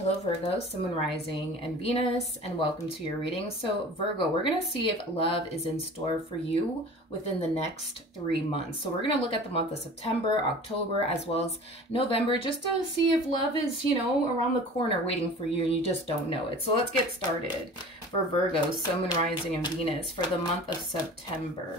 Hello Virgo, Sun, Moon, Rising, and Venus, and welcome to your reading. So Virgo, we're going to see if love is in store for you within the next 3 months. So we're going to look at the month of September, October, as well as November, just to see if love is, around the corner waiting for you and you just don't know it. So let's get started. For Virgo, Sun, Moon, Rising, and Venus for the month of September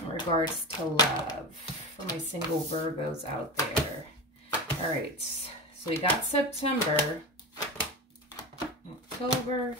in regards to love for my single Virgos out there. All right. So we got September, October,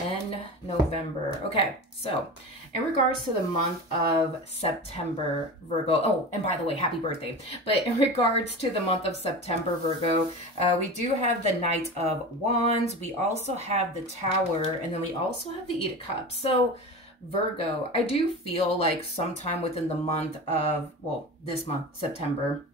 and November. Okay, so in regards to the month of September, Virgo, oh, and by the way, happy birthday. But in regards to the month of September, Virgo, we do have the Knight of Wands. We also have the Tower, and then we also have the Eight of Cups. So Virgo, I do feel like sometime within the month of, well, this month, September,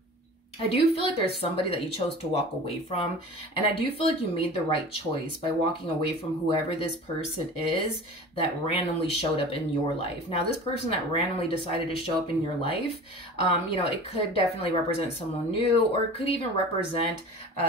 I do feel like there's somebody that you chose to walk away from. And I do feel like you made the right choice by walking away from whoever this person is that randomly showed up in your life. Now, this person that randomly decided to show up in your life, it could definitely represent someone new, or it could even represent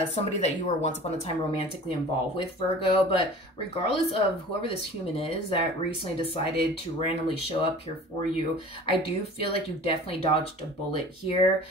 somebody that you were once upon a time romantically involved with, Virgo. But regardless of whoever this human is that recently decided to randomly show up here for you, I do feel like you definitely dodged a bullet here.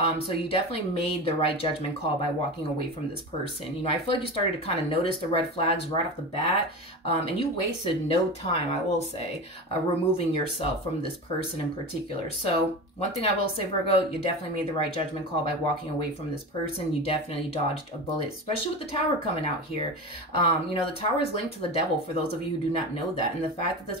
So you definitely made the right judgment call by walking away from this person. I feel like you started to kind of notice the red flags right off the bat, and you wasted no time, I will say, removing yourself from this person in particular. So one thing I will say, Virgo, you definitely made the right judgment call by walking away from this person. You definitely dodged a bullet, especially with the Tower coming out here. The Tower is linked to the devil, for those of you who do not know that. And the fact that this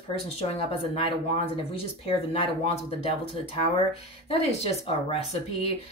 person's showing up as a Knight of Wands, and if we just pair the Knight of Wands with the devil to the Tower, that is just a recipe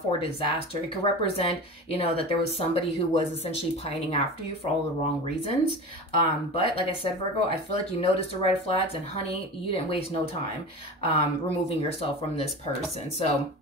for disaster. It could represent, that there was somebody who was essentially pining after you for all the wrong reasons. But like I said, Virgo, I feel like you noticed the red flags, and honey, you didn't waste no time removing yourself from this person. So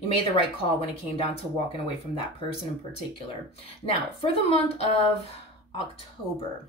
you made the right call when it came down to walking away from that person in particular. Now, for the month of October,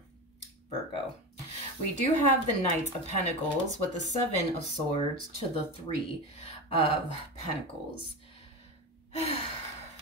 Virgo, we do have the Knight of Pentacles with the Seven of Swords to the Three of Pentacles.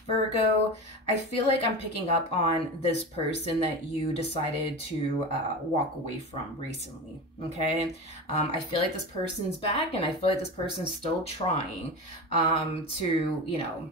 Virgo, I feel like I'm picking up on this person that you decided to walk away from recently, okay? I feel like this person's back, and I feel like this person's still trying to,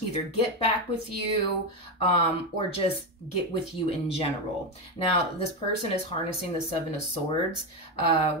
either get back with you or just get with you in general. Now, this person is harnessing the Seven of Swords,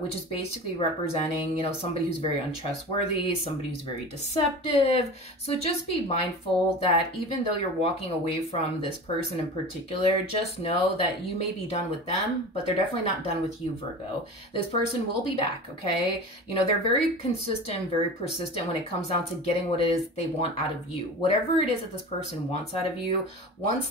which is basically representing, somebody who's very untrustworthy, somebody who's very deceptive. So just be mindful that even though you're walking away from this person in particular, just know that you may be done with them, but they're definitely not done with you, Virgo. This person will be back, okay? They're very consistent and very persistent when it comes down to getting what it is they want out of you. Whatever it is that this person wants out of you, once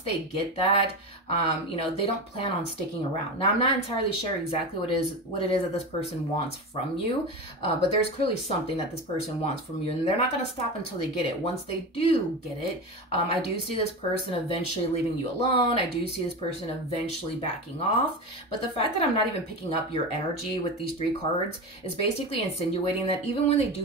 they get that, they don't plan on sticking around. Now, I'm not entirely sure exactly what it is that this person wants from you, but there's clearly something that this person wants from you, and they're not going to stop until they get it. Once they do get it, I do see this person eventually leaving you alone. I do see this person eventually backing off, but the fact that I'm not even picking up your energy with these three cards is basically insinuating that even when they do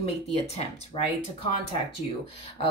make the attempt, right, to contact you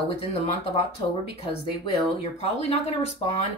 within the month of October, because they will, you're probably not going to respond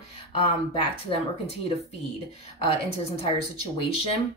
back to them or continue to feed into this entire situation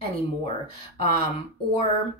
anymore. Or,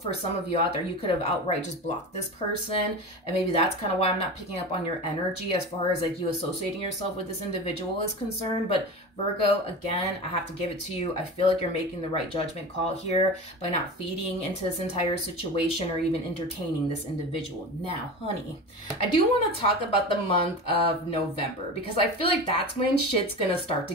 for some of you out there, you could have outright just blocked this person, and maybe that's kind of why I'm not picking up on your energy as far as like you associating yourself with this individual is concerned. But Virgo, again, I have to give it to you. I feel like you're making the right judgment call here by not feeding into this entire situation or even entertaining this individual. Now, honey, I do want to talk about the month of November, because I feel like that's when shit's gonna start to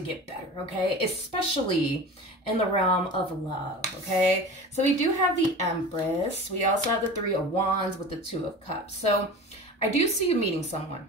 get better, okay? Especially in the realm of love, okay? So we do have the Empress. We also have the Three of Wands with the Two of Cups. So I do see you meeting someone.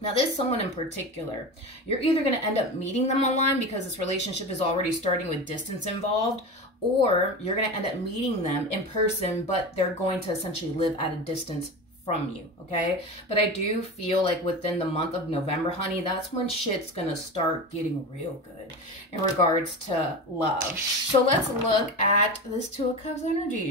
Now, this someone in particular, you're either going to end up meeting them online because this relationship is already starting with distance involved, or you're going to end up meeting them in person, but they're going to essentially live at a distance from you, okay? But I do feel like within the month of November, honey, that's when shit's gonna start getting real good in regards to love. So let's look at this Two of Cups energy,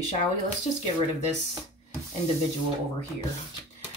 shall we? Let's just get rid of this individual over here.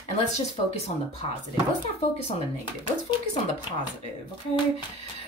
And let's just focus on the positive. Let's not focus on the negative. Let's focus on the positive, okay?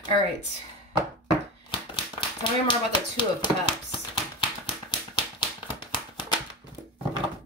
All right. Tell me more about the Two of Cups.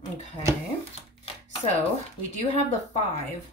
Okay. So we do have the Five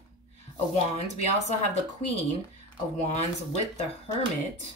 of Wands. We also have the Queen of Wands with the Hermit.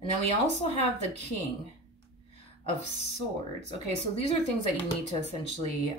And then we also have the King of Swords. Okay, so these are things that you need to essentially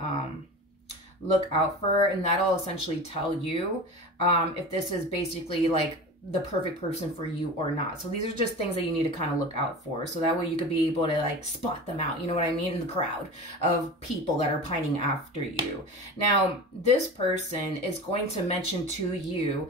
look out for, and that'll essentially tell you if this is basically like the perfect person for you or not. So these are just things that you need to kind of look out for, so that way you could be able to like spot them out, you know what I mean, in the crowd of people that are pining after you. Now, this person is going to mention to you,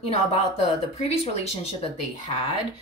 you know, about the previous relationship that they had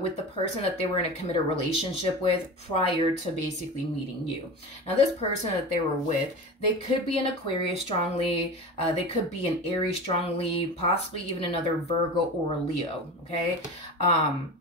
with the person that they were in a committed relationship with prior to basically meeting you. Now, this person that they were with, they could be an Aquarius strongly, they could be an Aries strongly, possibly even another Virgo or a Leo, okay? Now,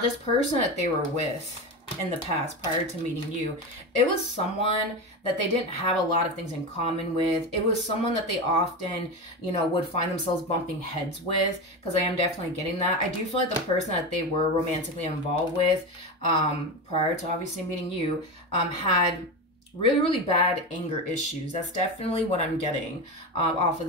this person that they were with in the past prior to meeting you, it was someone that they didn't have a lot of things in common with. It was someone that they often, you know, would find themselves bumping heads with, because I am definitely getting that. I do feel like the person that they were romantically involved with prior to obviously meeting you had really, really bad anger issues. That's definitely what I'm getting off of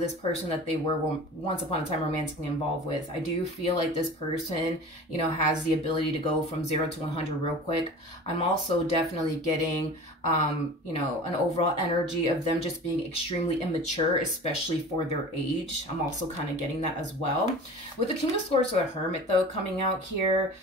this person that they were once upon a time romantically involved with. I do feel like this person, you know, has the ability to go from 0 to 100 real quick. I'm also definitely getting, you know, an overall energy of them just being extremely immature, especially for their age. I'm also kind of getting that as well. With the King of Swords or the Hermit, though, coming out here,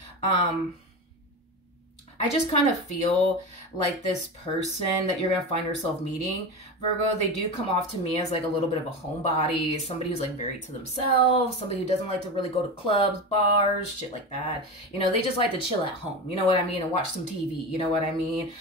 I just kind of feel like this person that you're going to find yourself meeting, Virgo, they do come off to me as like a little bit of a homebody, somebody who's like very to themselves, somebody who doesn't like to really go to clubs, bars, shit like that. You know, they just like to chill at home, you know what I mean, and watch some TV, you know what I mean?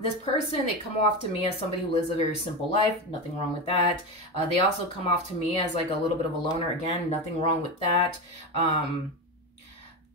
This person, they come off to me as somebody who lives a very simple life, nothing wrong with that. They also come off to me as like a little bit of a loner, again, nothing wrong with that.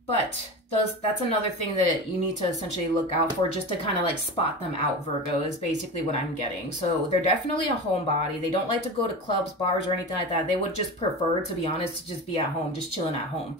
But that's another thing that you need to essentially look out for, just to kind of like spot them out, Virgo, is basically what I'm getting. So they're definitely a homebody. They don't like to go to clubs, bars, or anything like that. They would just prefer, to be honest, to just be at home, just chilling at home.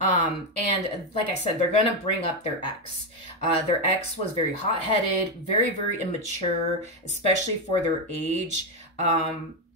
And like I said, they're going to bring up their ex. Their ex was very hot-headed, very, very immature, especially for their age.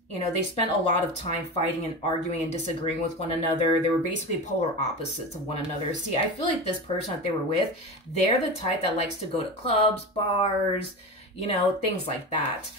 You know, they spent a lot of time fighting and arguing and disagreeing with one another. They were basically polar opposites of one another. See, I feel like this person that they were with, they're the type that likes to go to clubs, bars, you know, things like that.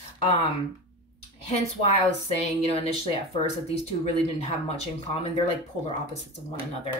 Hence why I was saying, you know, initially at first that these two really didn't have much in common. They're like polar opposites of one another.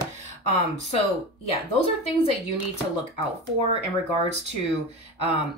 So yeah, those are things that you need to look out for in regards to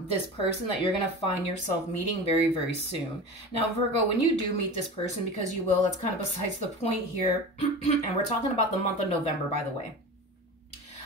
this person that you're going to find yourself meeting very, very soon. Now, Virgo, when you do meet this person, because you will, that's kind of besides the point here. And we're talking about the month of November, by the way.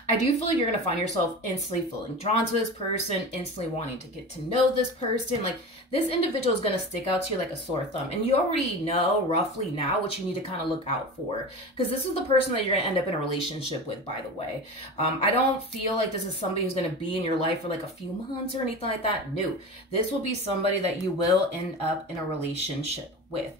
I do feel like you're going to find yourself instantly feeling drawn to this person, instantly wanting to get to know this person. Like, this individual is going to stick out to you like a sore thumb. And you already know roughly now what you need to kind of look out for. Because this is the person that you're going to end up in a relationship with, by the way. I don't feel like this is somebody who's going to be in your life for like a few months or anything like that. No. This will be somebody that you will end up in a relationship with.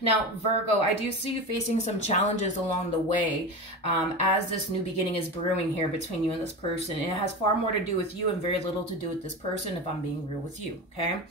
Now, Virgo, I do see you facing some challenges along the way as this new beginning is brewing here between you and this person. And it has far more to do with you and very little to do with this person, if I'm being real with you, okay?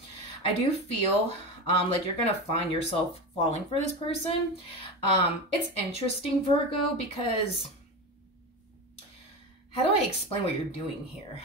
I do feel like you're going to find yourself falling for this person. It's interesting, Virgo, because how do I explain what you're doing here?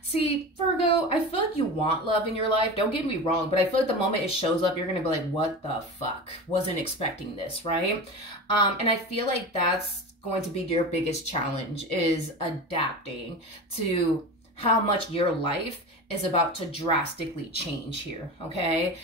See, Virgo, I feel like you want love in your life. Don't get me wrong, but I feel like the moment it shows up, you're going to be like, what the fuck? Wasn't expecting this, right? And I feel like that's going to be your biggest challenge, is adapting to how much your life is about to drastically change here, okay?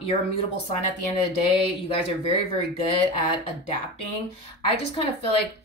You're a mutable sign at the end of the day. You guys are very, very good at adapting. I just kind of feel like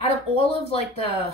out of all of like the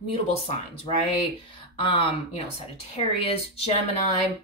mutable signs, right? You know, Sagittarius, Gemini,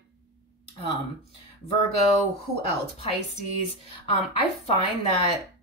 Virgo, who else? Pisces. I find that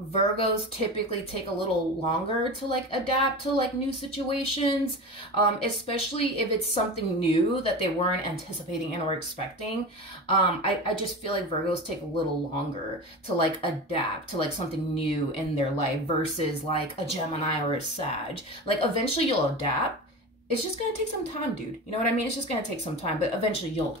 Virgos typically take a little longer to like adapt to like new situations, especially if it's something new that they weren't anticipating and or expecting. I just feel like Virgos take a little longer to like adapt to like something new in their life versus like a Gemini or a Sag. Like eventually you'll adapt. It's just gonna take some time, dude. You know what I mean? It's just gonna take some time, but eventually you'll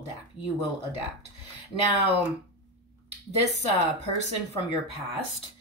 adapt. You will adapt. Now, this person from your past,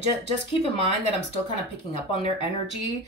just keep in mind that I'm still kind of picking up on their energy,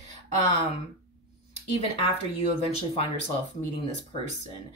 even after you eventually find yourself meeting this person.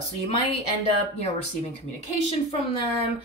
So you might end up, you know, receiving communication from them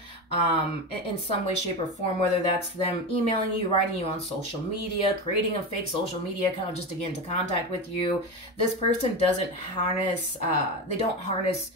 in some way, shape, or form, whether that's them emailing you, writing you on social media, creating a fake social media account just to get into contact with you. This person doesn't harness, they don't harness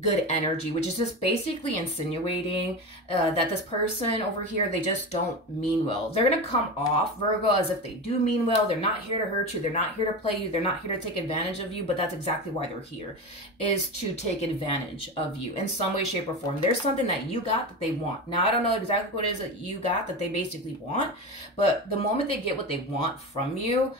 good energy, which is just basically insinuating that this person over here, they just don't mean well. They're going to come off, Virgo, as if they do mean well. They're not here to hurt you. They're not here to play you. They're not here to take advantage of you, but that's exactly why they're here, is to take advantage of you in some way, shape, or form. There's something that you got that they want. Now, I don't know exactly what it is that you got that they basically want, but the moment they get what they want from you,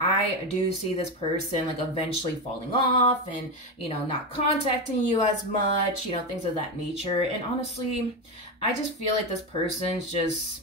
I do see this person like eventually falling off and, you know, not contacting you as much, you know, things of that nature. And honestly, I just feel like this person's just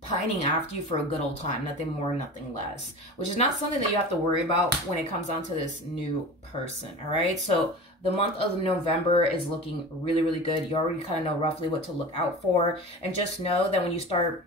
pining after you for a good old time, nothing more, nothing less, which is not something that you have to worry about when it comes down to this new person. All right. So the month of November is looking really, really good. You already kind of know roughly what to look out for. And just know that when you start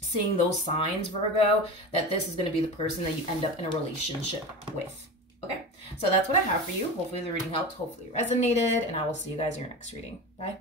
seeing those signs, Virgo, that this is going to be the person that you end up in a relationship with. Okay, so that's what I have for you. Hopefully the reading helped. Hopefully it resonated. And I will see you guys in your next reading. Bye.